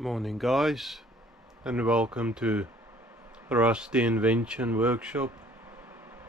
Morning guys, and welcome to Rusty Invention Workshop.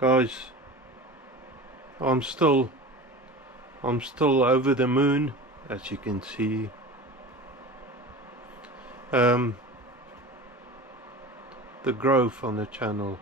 Guys, I'm still over the moon, as you can see. The growth on the channel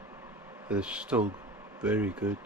is still very good.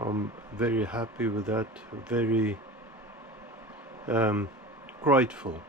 I'm very happy with that, very grateful.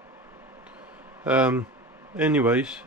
Anyways,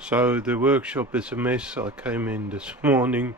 so the workshop is a mess. I came in this morning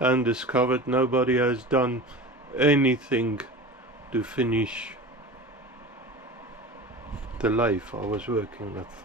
and discovered nobody has done anything to finish the lathe I was working with,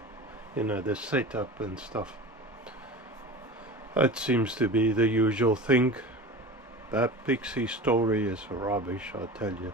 you know, the setup and stuff. That seems to be the usual thing. That pixie story is rubbish, I tell you.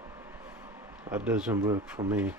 That doesn't work for me,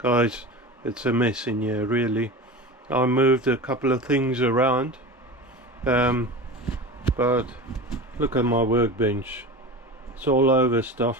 guys. It's a mess in here, really. I moved a couple of things around, but look at my workbench. It's all over stuff,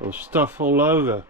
or stuff all over,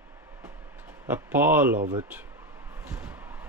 a pile of it.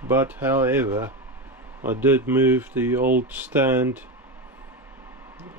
But however, I did move the old stand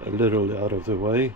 a little out of the way.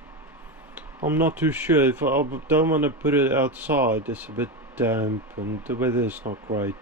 I'm not too sure if I don't want to put it outside. It's a bit damp and the weather's not great.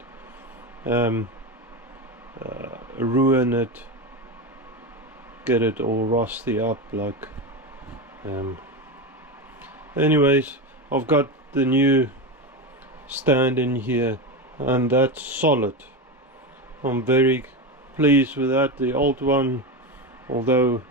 Ruin it, get it all rusty up like. Anyways, I've got the new stand in here, and that's solid. I'm very pleased with that. The old one, although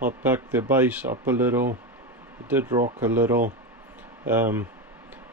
I packed the base up a little, it did rock a little.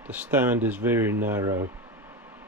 The stand is very narrow,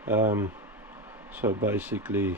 so basically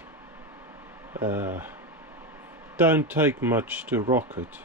don't take much to rock it.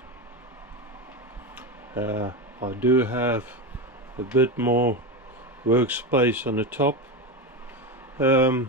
I do have a bit more workspace on the top. I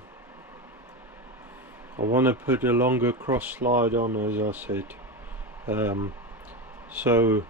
want to put a longer cross slide on, as I said, so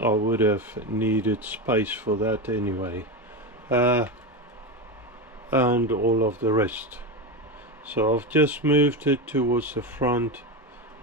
I would have needed space for that anyway, and all of the rest. So I've just moved it towards the front.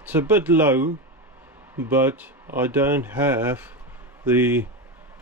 It's a bit low, but I don't have the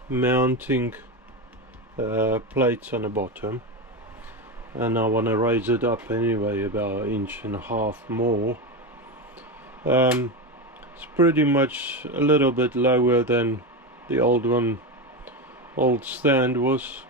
mounting plates on the bottom, and I want to raise it up anyway about 1.5 inches more. It's pretty much a little bit lower than the old stand was,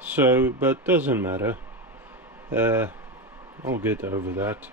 so but doesn't matter. I'll get over that.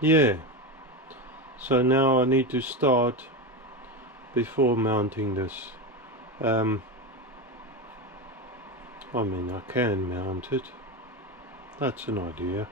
Yeah, so now I need to start before mounting this. I mean, I can mount it. That's an idea.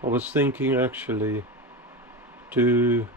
I was thinking actually to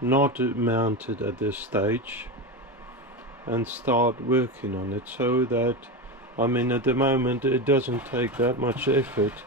not mount it at this stage and start working on it, so that, I mean, at the moment it doesn't take that much effort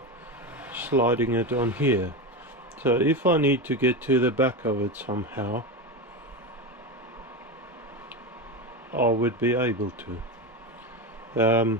sliding it on here. So if I need to get to the back of it somehow, I would be able to.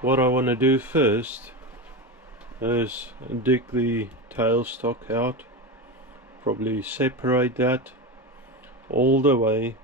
What I want to do first is dig the tailstock out, probably separate that all the way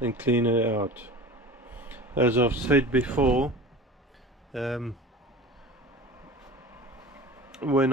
and clean it out. As I've said before, when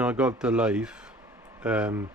I got the lathe, I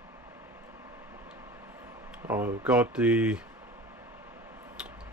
got the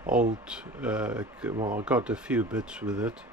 old, well, I got a few bits with it,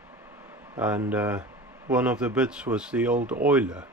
and one of the bits was the old oiler,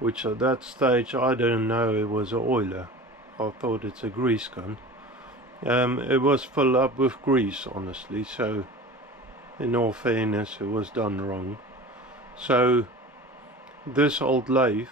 which at that stage I didn't know it was an oiler. I thought it's a grease gun. It was filled up with grease, honestly, so in all fairness it was done wrong. So this old lathe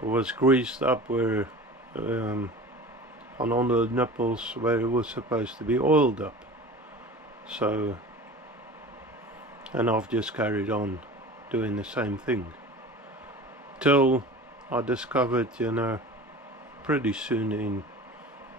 was greased up where on all the nipples where it was supposed to be oiled up. So, and I've just carried on doing the same thing till I discovered, you know, pretty soon in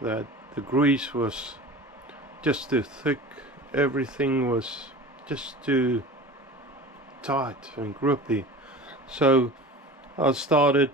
that the grease was just too thick, everything was just too tight and grippy. So I started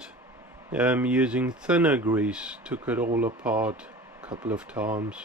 using thinner grease, took it all apart a couple of times.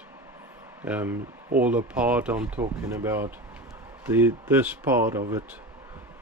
All apart, I'm talking about this part of it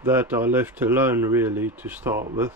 that I left alone really to start with,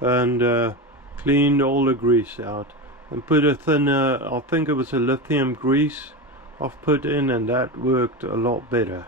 and cleaned all the grease out and put a thinner, I think it was a lithium grease I've put in, and that worked a lot better.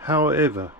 However,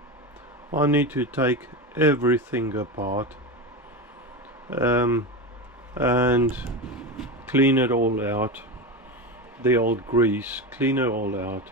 I need to take everything apart and clean it all out, the old grease, clean it all out,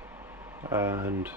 and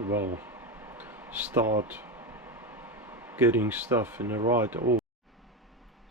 well, start getting stuff in the right order.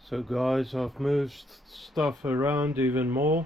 So guys, I've moved stuff around even more.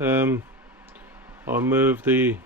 I moved the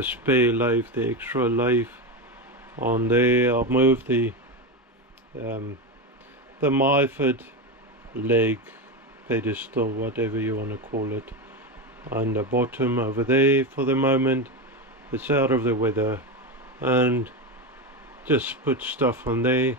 spare lathe, the extra lathe on there. I've moved the Myford leg, pedestal, whatever you want to call it, on the bottom over there. For the moment it's out of the weather, and just put stuff on there.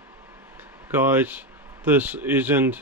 Guys, this isn't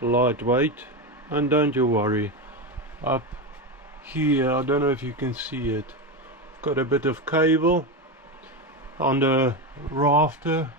lightweight, and don't you worry. Up here, I don't know if you can see it, got a bit of cable on the rafter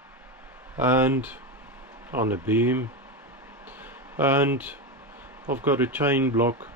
and on the beam, and I've got a chain block,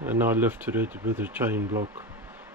and I lifted it with a chain block.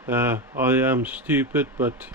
I am stupid, but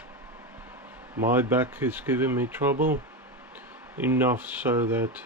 my back is giving me trouble enough so that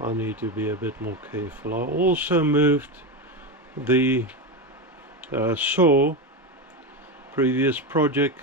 I need to be a bit more careful. I also moved the saw, previous project,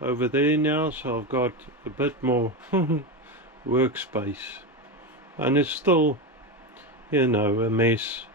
over there now, so I've got a bit more workspace, and it's still, you know, a mess.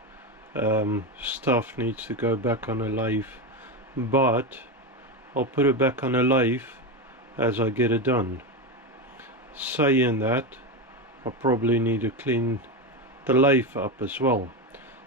Stuff needs to go back on a lathe, but I'll put it back on a lathe as I get it done. Saying that, I probably need to clean the lathe up as well.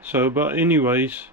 So, but anyways,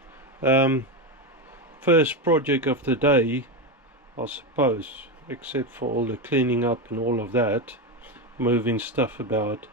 first project of the day, I suppose, except for all the cleaning up and all of that, moving stuff about,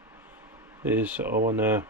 is I want to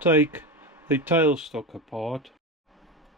take the tailstock apart.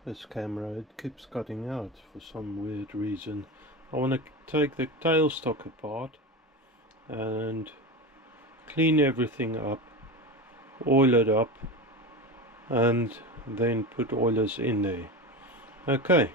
This camera, it keeps cutting out for some weird reason. I want to take the tailstock apart and clean everything up, oil it up, and then put oilers in there. Okay,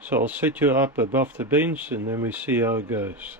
so I'll set you up above the bench and then we see how it goes.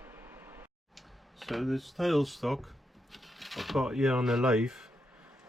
So this tailstock I've got here on the lathe,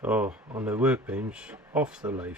or on the workbench, off the lathe.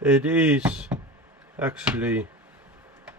It is actually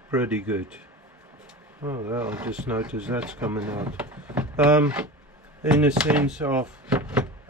pretty good. Oh well, I just noticed that's coming out. In the sense of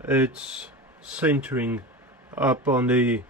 it's centering up on the,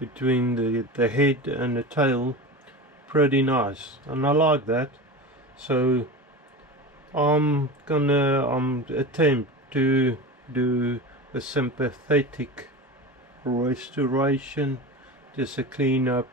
between the head and the tail, pretty nice, and I like that. So I'm gonna attempt to do a sympathetic restoration, just a clean up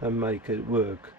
and make it work.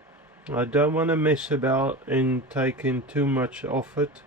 I don't want to mess about in taking too much off it.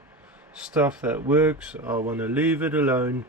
Stuff that works, I want to leave it alone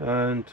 and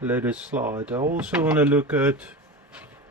let it slide. I also want to look at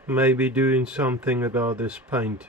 maybe doing something about this paint.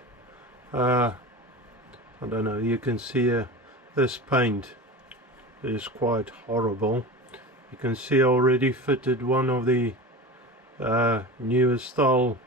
I don't know, you can see this paint is quite horrible. You can see I already fitted one of the newer style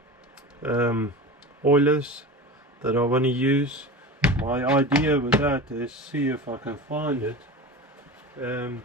oilers that I want to use. My idea with that is see if I can find it. I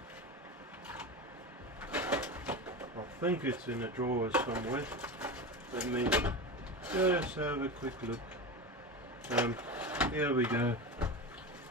think it's in a drawer somewhere. Let me just have a quick look. Here we go.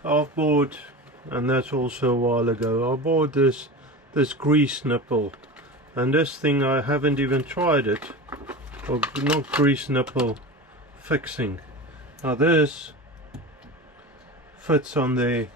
I've bought, and that's also a while ago, I bought this grease nipple, and this thing I haven't even tried it, or not grease nipple fixing. Now this fits on there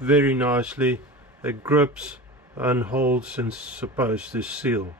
very nicely. It grips and holds and is supposed to seal.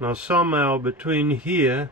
Now somehow between here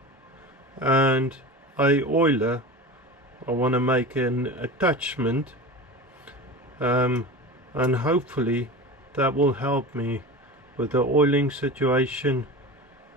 and a oiler I want to make an attachment, and hopefully that will help me with the oiling situation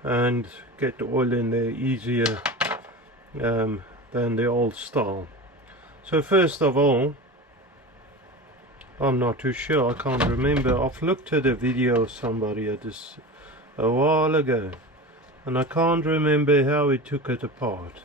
and get the oil in there easier than the old style. So first of all, I'm not too sure, I can't remember. I've looked at a video of somebody at this a while ago and I can't remember how he took it apart.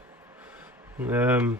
I'm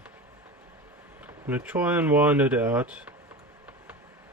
going to try and wind it out.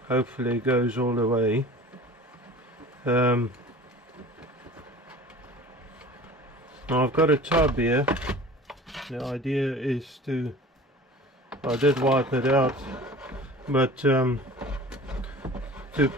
Hopefully it goes all the way. Now I've got a tub here. The idea is to, I did wipe it out, but to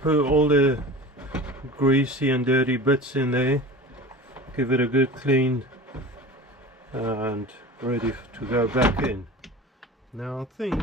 put all the greasy and dirty bits in there, give it a good clean and ready to go back in. Now I think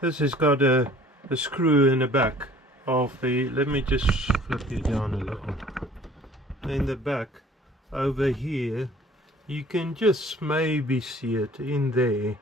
this has got a screw in the back of the, let me just flip you down a little. In the back over here you can just maybe see it in there,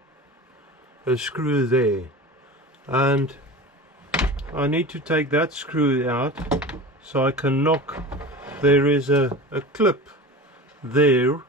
a screw there, and I need to take that screw out so I can knock. There is a clip there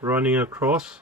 running across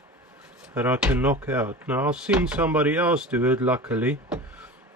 that I can knock out. Now I've seen somebody else do it, luckily,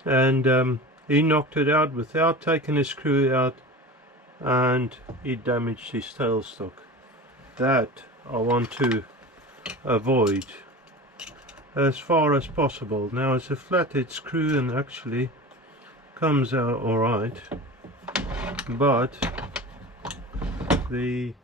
and he knocked it out without taking a screw out and he damaged his tailstock. That I want to avoid as far as possible. Now it's a flathead screw and actually comes out alright, but the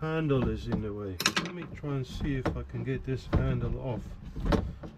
handle is in the way. Let me try and see if I can get this handle off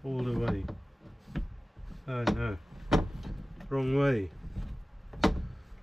all the way. Oh no, wrong way.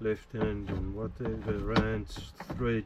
Left hand and whatever, rands, thread.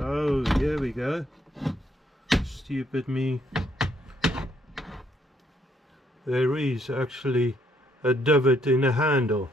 Oh, here we go. Stupid me. There is actually a divot in the handle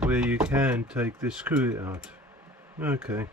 where you can take the screw out. Okay.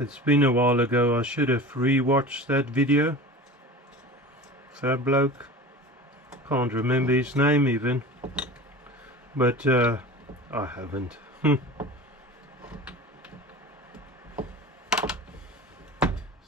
It's been a while ago. I should have re-watched that video. That bloke, can't remember his name even, but I haven't. It's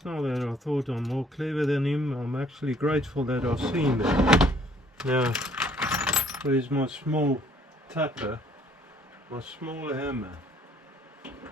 not that I thought I'm more clever than him. I'm actually grateful that I've seen that. Now, where's my small tapper? My small hammer.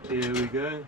Here we go.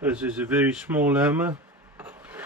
This is a very small hammer.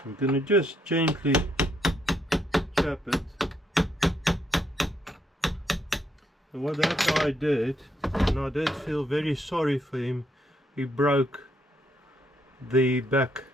I'm going to just gently chap it. And what that guy did, and I did feel very sorry for him, he broke the back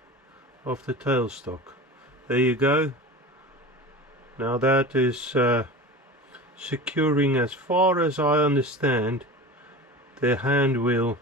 of the tailstock. There you go. Now that is securing, as far as I understand, the hand wheel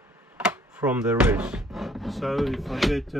from the rest. So if I get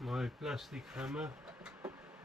my plastic hammer,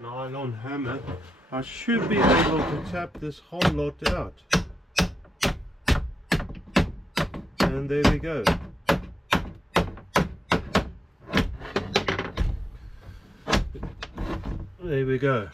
nylon hammer, I should be able to tap this whole lot out. And there we go. There we go.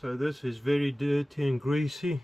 So this is very dirty and greasy,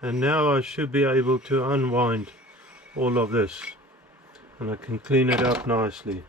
and now I should be able to unwind all of this and I can clean it up nicely.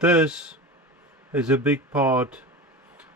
This is a big part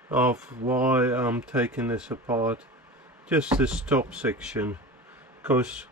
of why I'm taking this apart, just this top section, because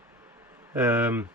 it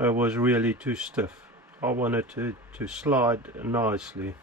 was really too stiff. I wanted to slide nicely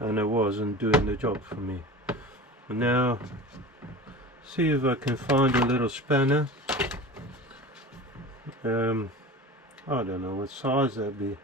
and it wasn't doing the job for me. Now see if I can find a little spanner. I don't know what size that'd be.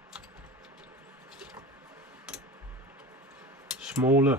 Smaller.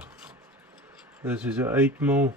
This is a 8mm.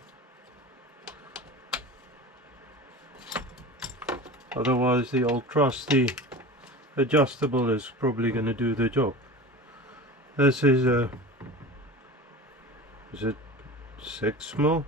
Otherwise the old trusty adjustable is probably going to do the job. This is a, is it 6mm?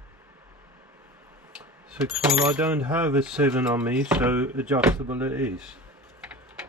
6mm. I don't have a 7 on me, so adjustable it is.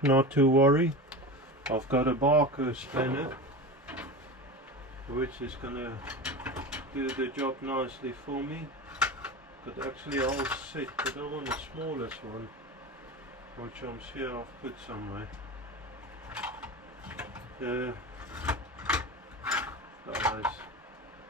Not to worry. I've got a Barker spanner which is going to do the job nicely for me. Got actually a whole set, but I want the smallest one, which I'm sure I've put somewhere. Guys,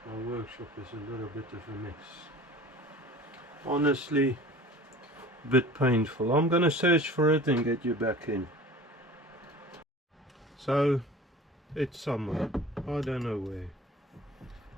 my workshop is a little bit of a mess. Honestly, a bit painful. I'm gonna search for it and get you back in. So, it's somewhere. I don't know where.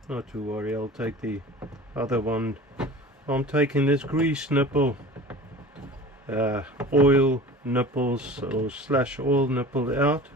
Not to worry, I'll take the other one. I'm taking this grease nipple, oil nipples or slash oil nipple out.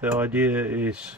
The idea is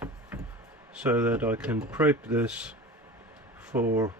so that I can prep this for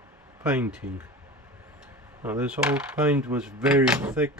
painting. Now this old paint was very thick.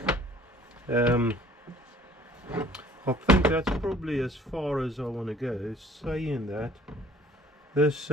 I think that's probably as far as I want to go. Saying that, this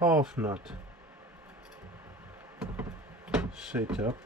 half nut setup,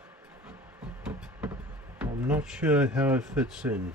I'm not sure how it fits in.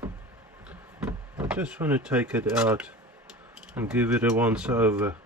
I just want to take it out and give it a once over,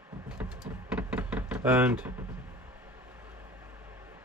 and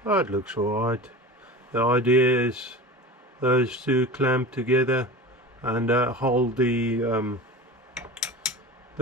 oh, it looks alright. The idea is those two clamp together and hold the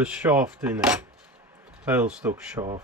shaft in there, tailstock shaft.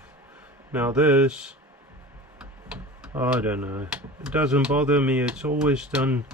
Now this, I don't know, it doesn't bother me, it's always done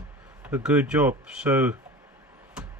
a good job, so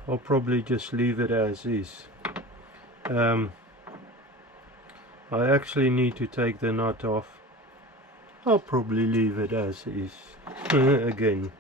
I'll probably just leave it as is. I actually need to take the nut off. I'll probably leave it as is. Again,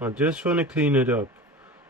I just want to clean it up.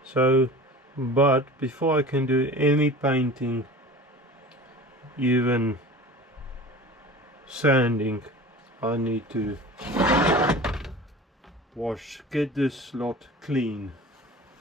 So, but before I can do any painting, even sanding, I need to get this lot clean.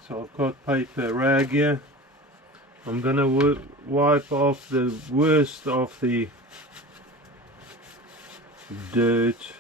So I've got paper rag here. I'm gonna wipe off the worst of the dirt,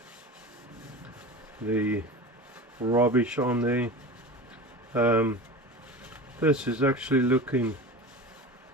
the rubbish on there. This is actually looking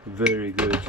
very good,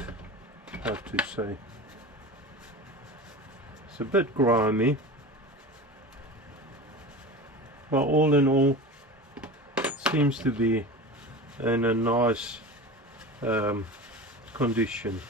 I have to say. It's a bit grimy, but all in all it seems to be in a nice condition.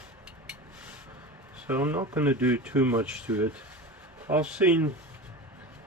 So I'm not going to do too much to it. I've seen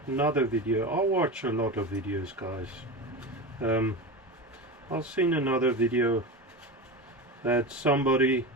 another video. I watch a lot of videos, guys. I've seen another video that somebody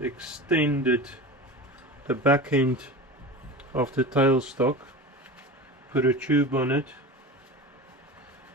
extended the back end of the tailstock, put a tube on it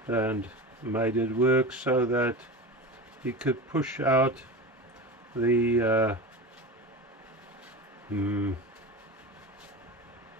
and made it work so that he could push out the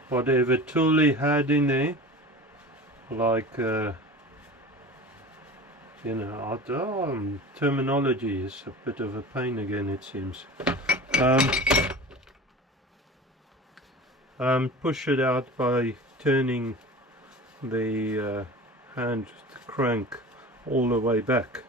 whatever tool he had in there, like you know, terminology is a bit of a pain again, it seems. Push it out by turning the hand crank all the way back.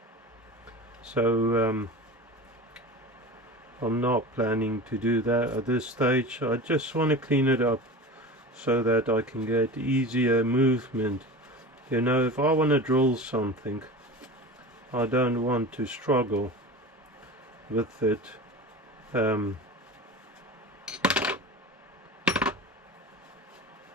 So I'm not planning to do that at this stage. I just want to clean it up so that I can get easier movement. You know, if I want to drill something, I don't want to struggle with it.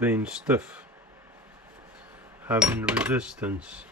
Being stiff, having resistance.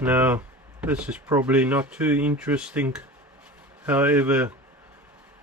Now this is probably not too interesting, however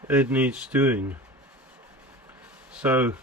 it needs doing. So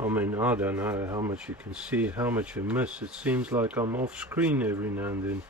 I mean, I don't know how much you can see, how much you miss. It seems like I'm off screen every now and then,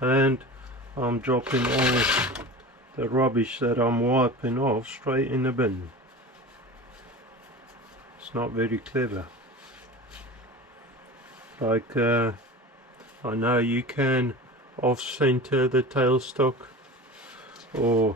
and I'm dropping all the rubbish that I'm wiping off straight in the bin. It's not very clever. Like I know you can off-center the tailstock or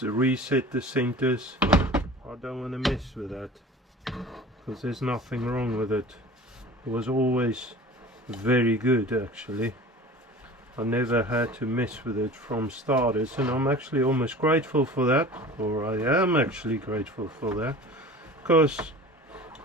reset the centers. I don't want to mess with that because there's nothing wrong with it. It was always very good actually. I never had to mess with it from starters, and I'm actually almost grateful for that, or I am actually grateful for that, because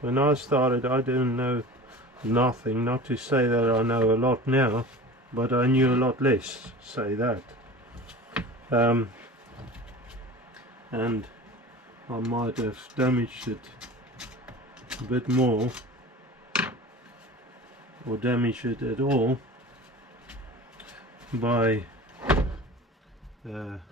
when I started I didn't know nothing. Not to say that I know a lot now, but I knew a lot less, say that. And I might have damaged it a bit more, or damaged it at all, by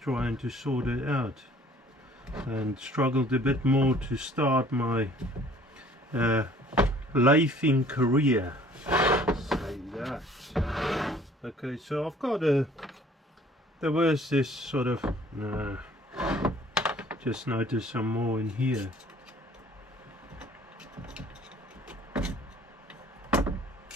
trying to sort it out, and struggled a bit more to start my lathing career, say that. Okay, so I've got there was this sort of just noticed some more in here.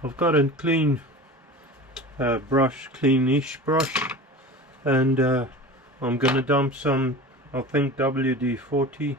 I've got a clean brush, cleanish brush, and I'm gonna dump some, I think WD-40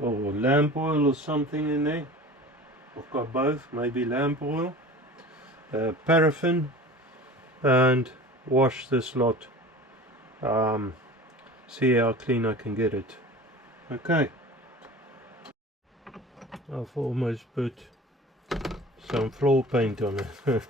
or lamp oil or something in there. I've got both, maybe lamp oil, paraffin, and wash this lot. See how clean I can get it. Okay, I've almost put some floor paint on it.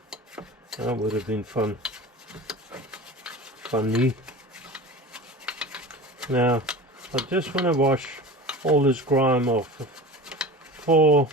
That would have been funny. Now I just want to wash all this grime off, for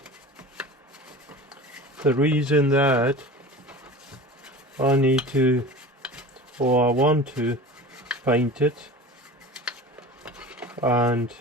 the reason that I need to, or I want to, paint it and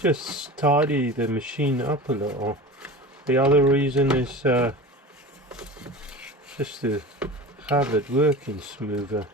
just tidy the machine up a little. The other reason is just to have it working smoother.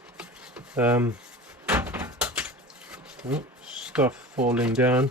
Stuff falling down.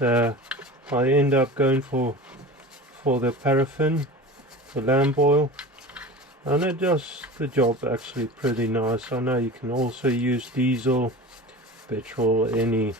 I end up going for the paraffin, the lamp oil, and it does the job actually pretty nice. I know you can also use diesel, petrol, any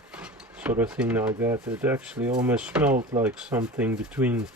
sort of thing like that. It actually almost smelled like something between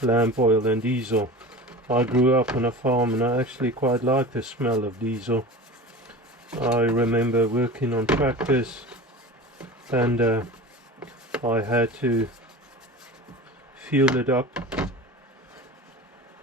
lamp oil and diesel. I grew up on a farm and I actually quite like the smell of diesel. I remember working on tractors, and I had to fuel it up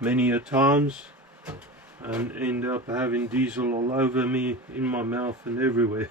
many a times and end up having diesel all over me, in my mouth and everywhere.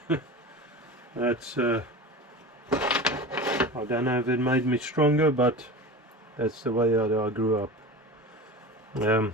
That's I don't know if it made me stronger, but that's the way I grew up. Now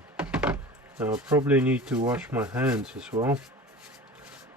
I probably need to wash my hands as well,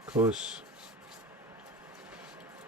because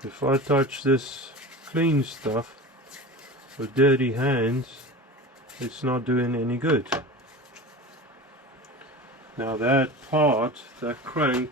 if I touch this clean stuff with dirty hands, it's not doing any good. Now that part, that crank,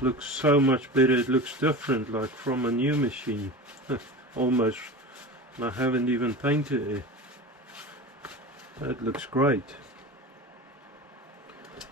looks so much better. It looks different, like from a new machine. Almost. And I haven't even painted it. That looks great.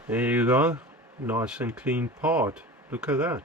There you go. Nice and clean part. Look at that.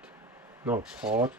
Not part,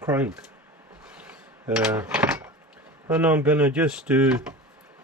crank. And I'm gonna just do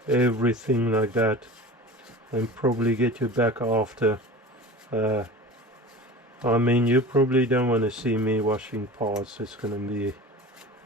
everything like that and probably get you back after. I mean, you probably don't want to see me washing parts. It's gonna be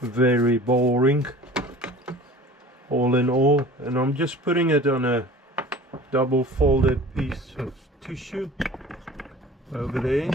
very boring, all in all. And I'm just putting it on a double folded piece of tissue over there,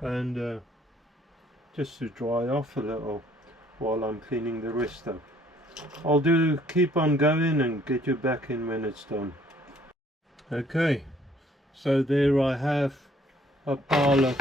and just to dry off a little while I'm cleaning the rest up. I'll keep on going and get you back in when it's done. Okay, So there I have a pile of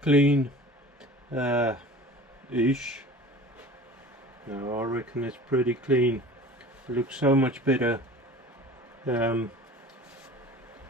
clean ish. Now I reckon it's pretty clean. It looks so much better.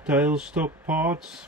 Tailstock parts.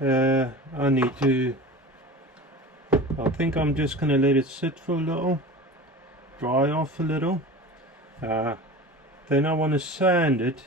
I think I'm just going to let it sit for a little, dry off a little. Then I want to sand it.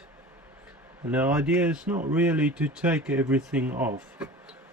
And the idea is not really to take everything off,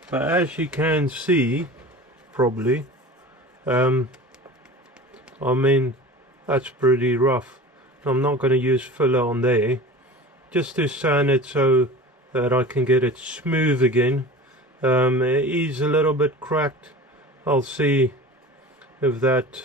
but as you can see, probably, I mean, that's pretty rough. I'm not going to use filler on there, just to sand it so that I can get it smooth again. It is a little bit cracked. I'll see if that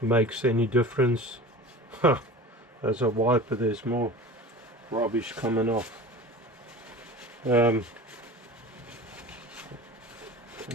makes any difference. As I wipe it, there's more rubbish coming off. Yeah,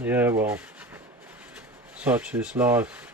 well, such is life.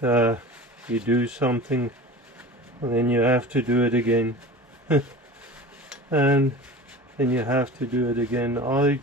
You do something and then you have to do it again. And then you have to do it again. I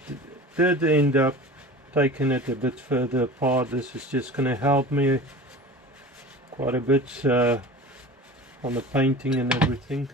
did end up taking it a bit further apart. This is just going to help me quite a bit on the painting and everything.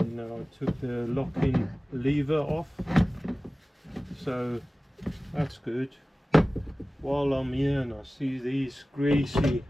And I took the lock-in lever off, so that's good. While I'm here and I see these greasy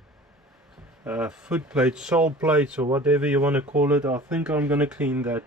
foot plates, sole plates, or whatever you want to call it, I think I'm going to clean that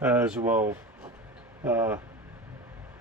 as well.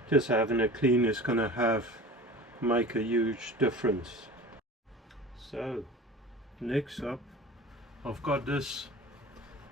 Just having it clean is going to make a huge difference. So next up, I've got this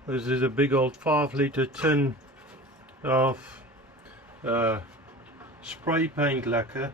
is a big old 5-litre tin of spray paint lacquer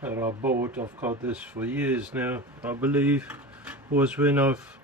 that I bought. I've got this for years now. I believe was when I've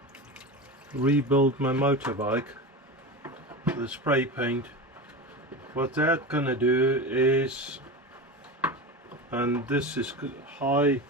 rebuilt my motorbike, the spray paint. What that's gonna do is, and this is high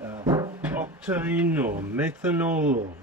octane or methanol or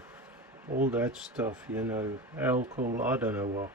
all that stuff, you know, alcohol, I don't know what,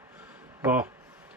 but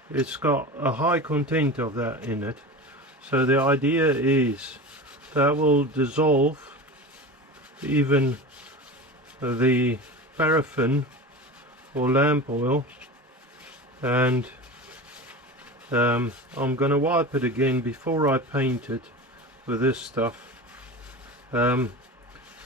it's got a high content of that in it. So the idea is that will dissolve even the paraffin or lamp oil, and I'm gonna wipe it again before I paint it with this stuff,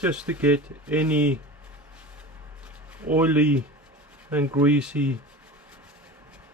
just to get any oily and greasy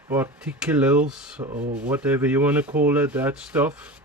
particulates or whatever you want to call it, that stuff,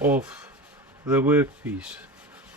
off the workpiece.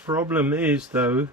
Problem is though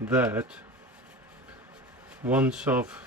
that once I've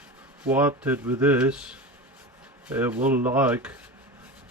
wiped it with this, it will like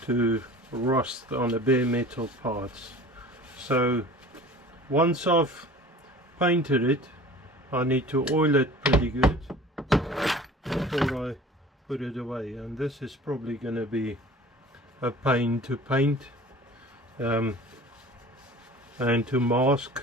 to rust on the bare metal parts. So once I've painted it, I need to oil it pretty good before I put it away, and this is probably going to be a pain to paint and to mask,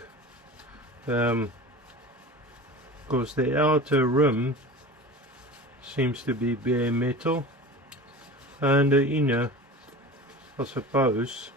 because the outer rim seems to be bare metal and the inner, I suppose,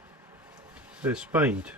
is paint.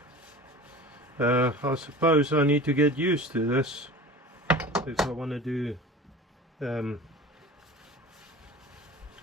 I suppose I need to get used to this if I want to do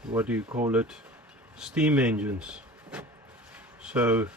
what do you call it, steam engines. So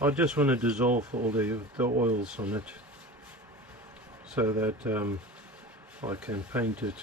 I just want to dissolve all the oils on it so that I can paint it.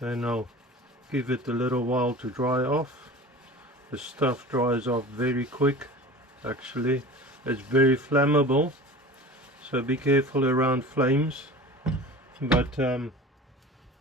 Then I'll give it a little while to dry off. The stuff dries off very quick, actually. It's very flammable, so be careful around flames. But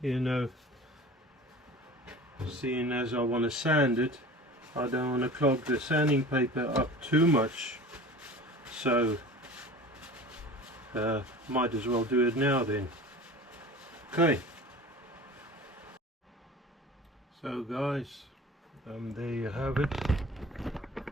you know, seeing as I want to sand it, I don't want to clog the sanding paper up too much, so might as well do it now then. Okay, so guys, there you have it.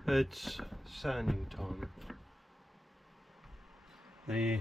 It's sanding time. the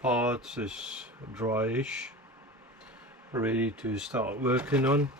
parts is dryish, ready to start working on,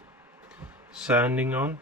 sanding on.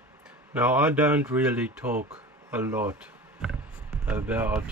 Now I don't really talk a lot about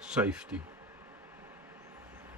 safety,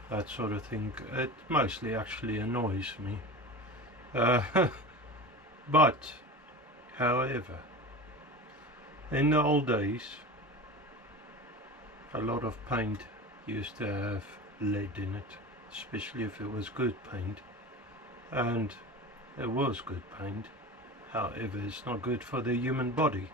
that sort of thing. It mostly actually annoys me. But however, in the old days a lot of paint used to have lead in it, especially if it was good paint, and it was good paint. However, it's not good for the human body.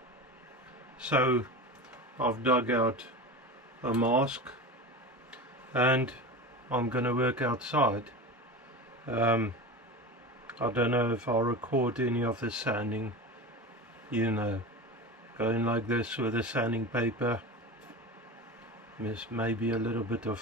So I've dug out a mask and I'm gonna work outside. I don't know if I'll record any of the sanding, you know, going like this with a sanding paper. There's maybe a little bit of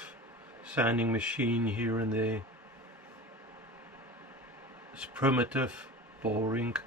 sanding machine here and there. It's primitive, boring.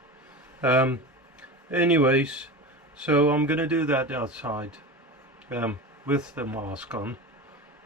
Anyways, so I'm gonna do that outside with the mask on,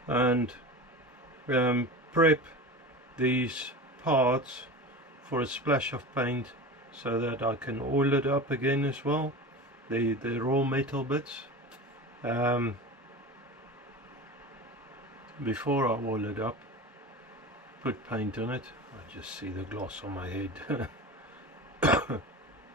and prep these parts for a splash of paint so that I can oil it up again as well, the raw metal bits. Before I oil it up, put paint on it. I just see the gloss on my head.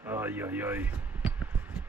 Ay, ay,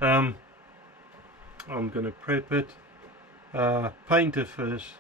ay. I'm gonna prep it, paint it first,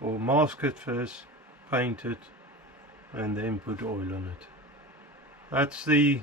or mask it first, paint it, and then put oil on it. That's the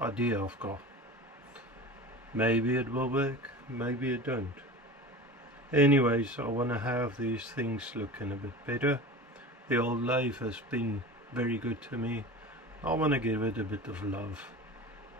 idea I've got. Maybe it will work, maybe it don't. Anyways, I want to have these things looking a bit better. The old lathe has been very good to me. I want to give it a bit of love,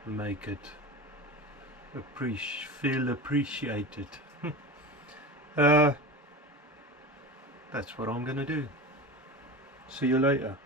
make it feel appreciated. That's what I'm gonna do. See you later.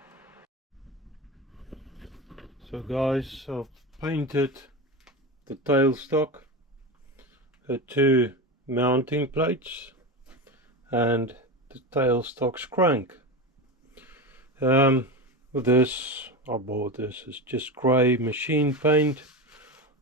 So guys, I've painted the tailstock, the two mounting plates and the tailstock's crank. This, I bought this, it's just grey machine paint.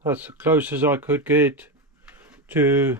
That's the closest I could get to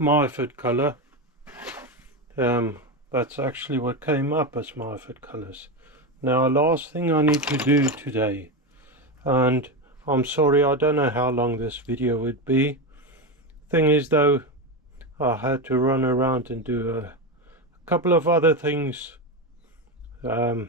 Myford colour. That's actually what came up as Myford colours. Now, last thing I need to do today, and I'm sorry, I don't know how long this video would be. Thing is though, I had to run around and do a couple of other things. So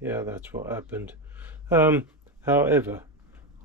yeah, that's what happened. However,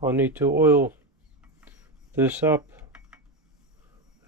I need to oil this up,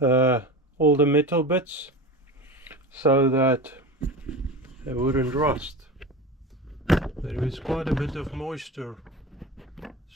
all the metal bits, so that it wouldn't rust. There is quite a bit of moisture.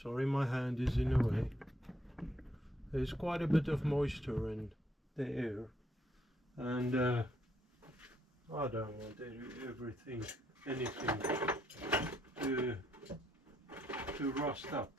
Sorry, my hand is in the way. There's quite a bit of moisture in the air, and I don't want anything to rust up.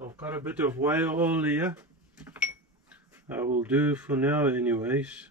I've got a bit of whale oil here. I will do for now anyways,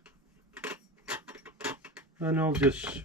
and I'll just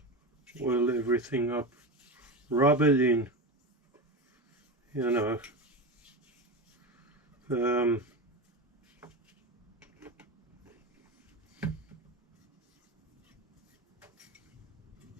oil everything up, rub it in, you know.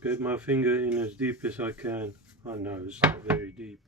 Get my finger in as deep as I can. I know it's not very deep.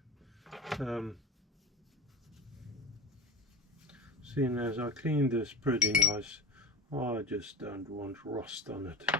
Seeing as I cleaned this pretty nice, I just don't want rust on it.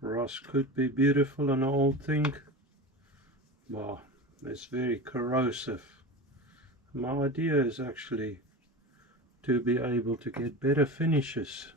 Rust could be beautiful on an old thing, but it's very corrosive. My idea is actually to be able to get better finishes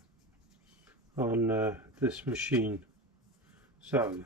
on this machine. So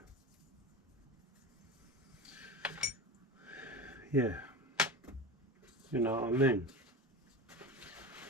yeah, you know what I mean.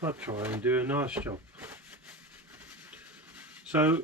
I'll try and do a nice job. So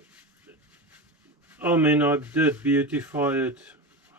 I mean, I did beautify it,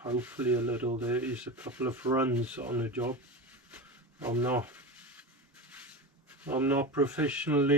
hopefully a little. There is a couple of runs on the job, I'm not professional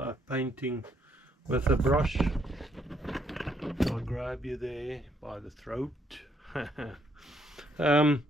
at painting with a brush. I'll grab you there by the throat. I'm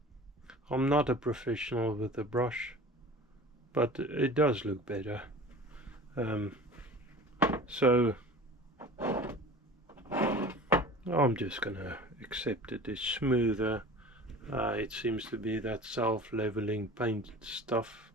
not a professional with a brush, but it does look better. So I'm just gonna accept it. It's smoother. It seems to be that self-leveling paint stuff.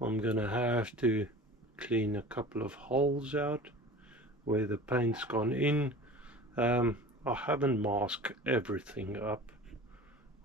I'm gonna have to clean a couple of holes out where the paint's gone in. I haven't masked everything up.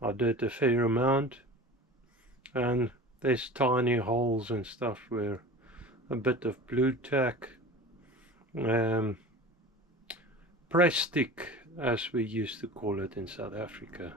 I did a fair amount, and there's tiny holes and stuff where a bit of blue tack, press stick as we used to call it in South Africa.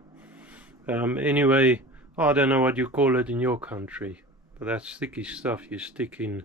Anyway, I don't know what you call it in your country, but that sticky stuff you stick in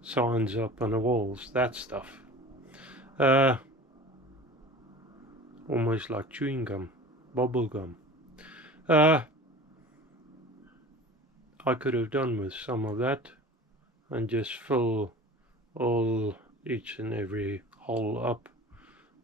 signs up on the walls, that stuff. Almost like chewing gum, bubble gum. I could have done with some of that and just fill each and every hole up.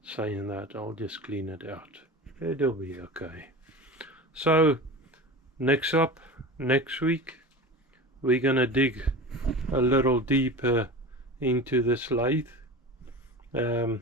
Saying that, I'll just clean it out. It'll be okay. So next week we're gonna dig a little deeper into this lathe, and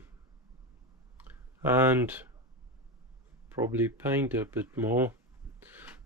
probably paint a bit more.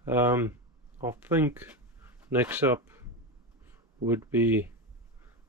I think next up would be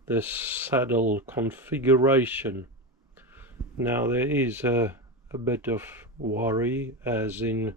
the saddle configuration. Now there is a bit of worry, as in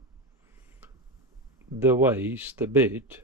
the waist, the bit.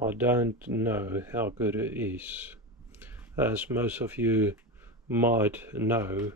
I don't know how good it is. As most of you might know,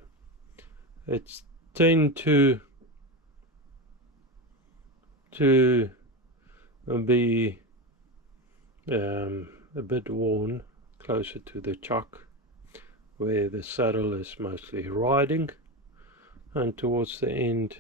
it's tend to be a bit worn closer to the chuck, where the saddle is mostly riding, and towards the end,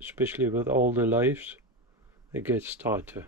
especially with older lathes, it gets tighter.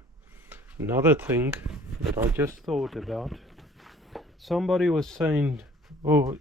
Another thing that I just thought about, somebody was saying,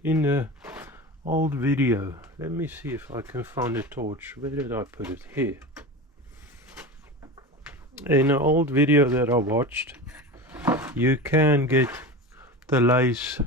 in a old video, let me see if I can find a torch. Where did I put it? Here. In an old video that I watched, you can get the lathe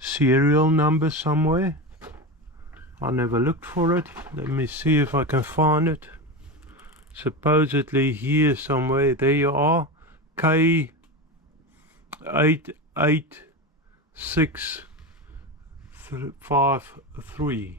serial number somewhere. I never looked for it. Let me see if I can find it. Supposedly here somewhere. There you are. K88653.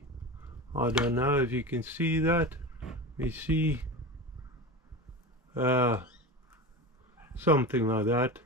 I don't know if you can see that. We see something like that.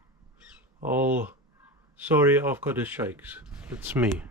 Sorry, I've got the shakes. It's me.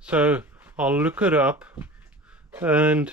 So I'll look it up and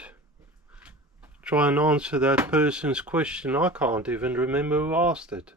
try and answer that person's question. I can't even remember who asked it.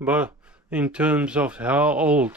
But in terms of how old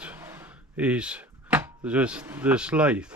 is this lathe?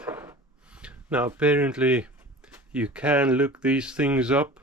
Now apparently you can look these things up,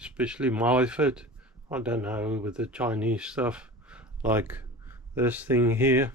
especially Myford. I don't know, with the Chinese stuff like this thing here.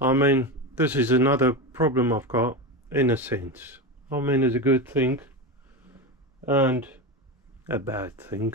I mean, this is another problem I've got, in a sense. I mean, it's a good thing and a bad thing.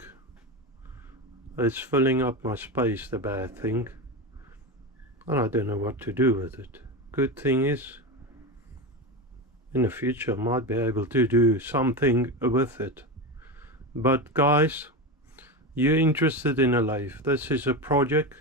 It's filling up my space, the bad thing, and I don't know what to do with it. Good thing is, in the future I might be able to do something with it. But guys, you're interested in a lathe, this is a project.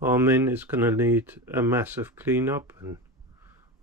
I mean, it's gonna need a massive cleanup, and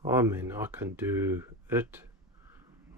I mean, I can do it.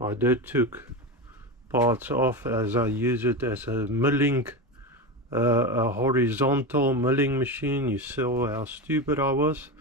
I did took parts off as I use it as a milling, a horizontal milling machine. You saw how stupid I was,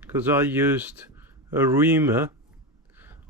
because I used a reamer.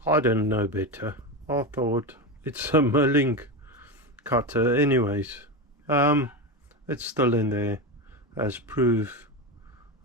I didn't know better. I thought it's a milling cutter. Anyways, it's still in there as proof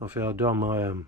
of how dumb I am.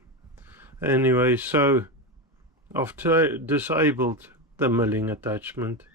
Anyway, so I've disabled the milling attachment,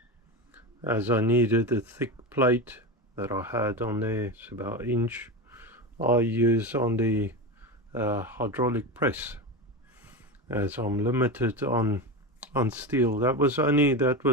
as I needed a thick plate that I had on there, it's about an inch, I use on the hydraulic press, as I'm limited on steel. That was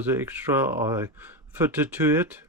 extra I fitted to it.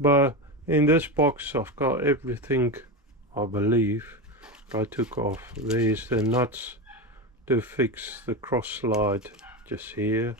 But in this box I've got everything, I believe. I took off. There's the nuts to fix the cross slide just here,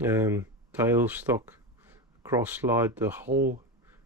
tailstock, cross slide, the whole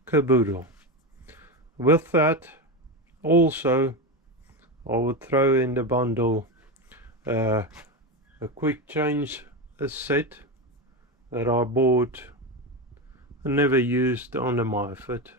caboodle. With that also I would throw in the bundle a quick change set that I bought and never used on the Myford.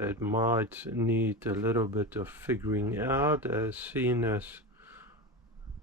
It might need a little bit of figuring out, as seen as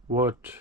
what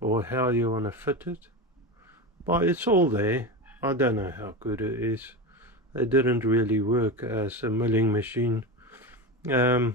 or how you want to fit it, but it's all there. I don't know how good it is. It didn't really work as a milling machine. I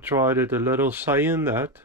tried it a little, saying that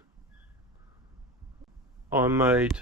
I made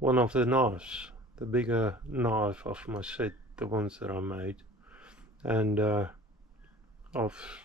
one of the knives, the bigger knife of my set, the ones that I made, and I've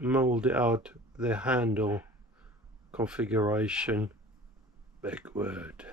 molded out the handle configuration backward.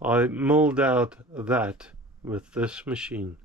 I molded out that with this machine,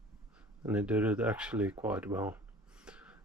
and it did it actually quite well.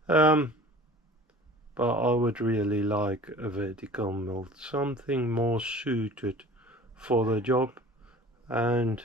But I would really like a vertical mill, something more suited for the job, and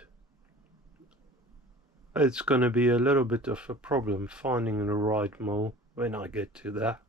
it's going to be a little bit of a problem finding the right mill when I get to that.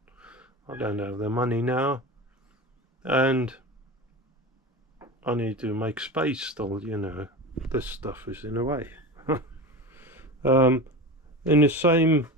I don't have the money now, and I need to make space still, you know. This stuff is in the way. In the same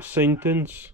sentence,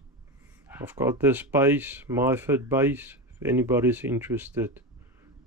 I've got this base, Myford base. If anybody's interested,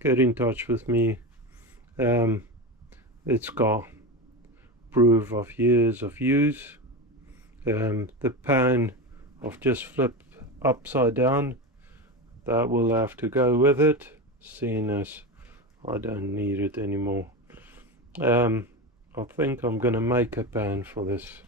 get in touch with me. It's got proof of years of use. The pan I've just flipped upside down, that will have to go with it, seeing as I don't need it anymore. I think I'm gonna make a pan for this.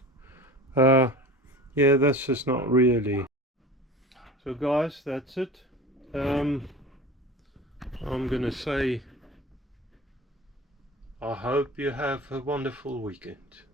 Yeah, this is not really. So guys, that's it. I'm gonna say I hope you have a wonderful weekend.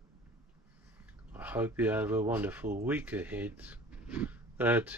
I hope you have a wonderful week ahead, that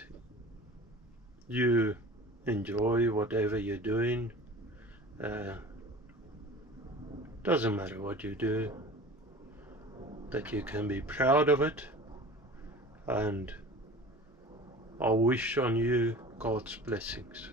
you enjoy whatever you're doing. Doesn't matter what you do, that you can be proud of it, and I wish on you God's blessings.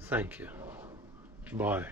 Thank you. Bye.